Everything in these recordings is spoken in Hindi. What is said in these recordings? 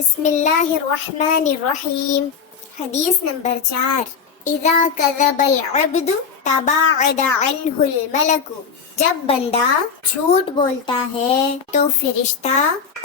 बिस्मिल्लाहिर्रहमानिर्रहीम। हदीस नंबर 4। इज़ा कज़बल अब्दु तबाअद अन्हुल मलकु। जब बंदा झूठ बोलता है तो फिरिश्ता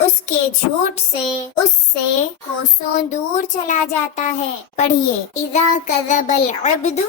उसके झूठ से उससे कोसों दूर चला जाता है। पढ़िए, इज़ा कज़बल अब्दु,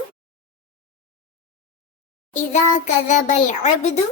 इज़ा कज़बल अब्दु,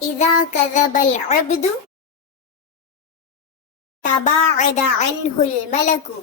इज़ा कज़बल अब्दु तबाअद अन्हुल मलकु।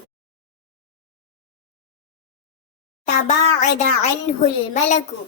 तबाअद अन्हुल मलकु।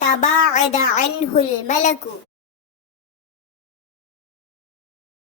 तबाअद अन्हुल मलकु।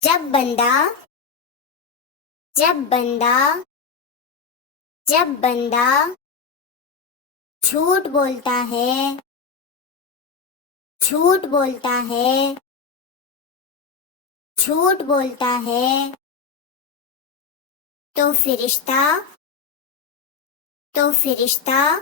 जब बंदा, जब बंदा, जब बंदा झूठ बोलता है, झूठ बोलता है, झूठ बोलता है तो फिरिश्ता, तो फिरिश्ता,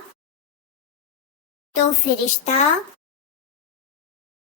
तो फिरिश्ता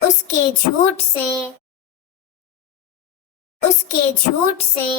उसके झूठ से, उसके झूठ से,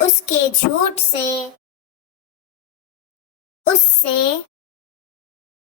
उसके झूठ से उससे,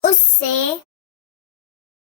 उससे,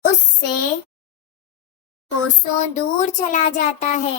उससे कोसों दूर चला जाता है।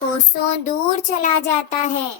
कोसों दूर चला जाता है।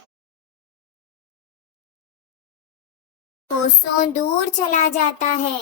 कोसों दूर चला जाता है।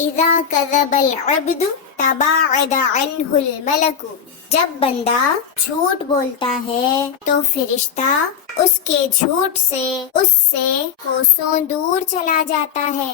इज़ा कज़बल अब्दु तबाअद अन्हुल मलकु। जब बंदा झूठ बोलता है तो फिरिश्ता उसके झूठ से उससे कोसों दूर चला जाता है।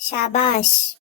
शाबाश।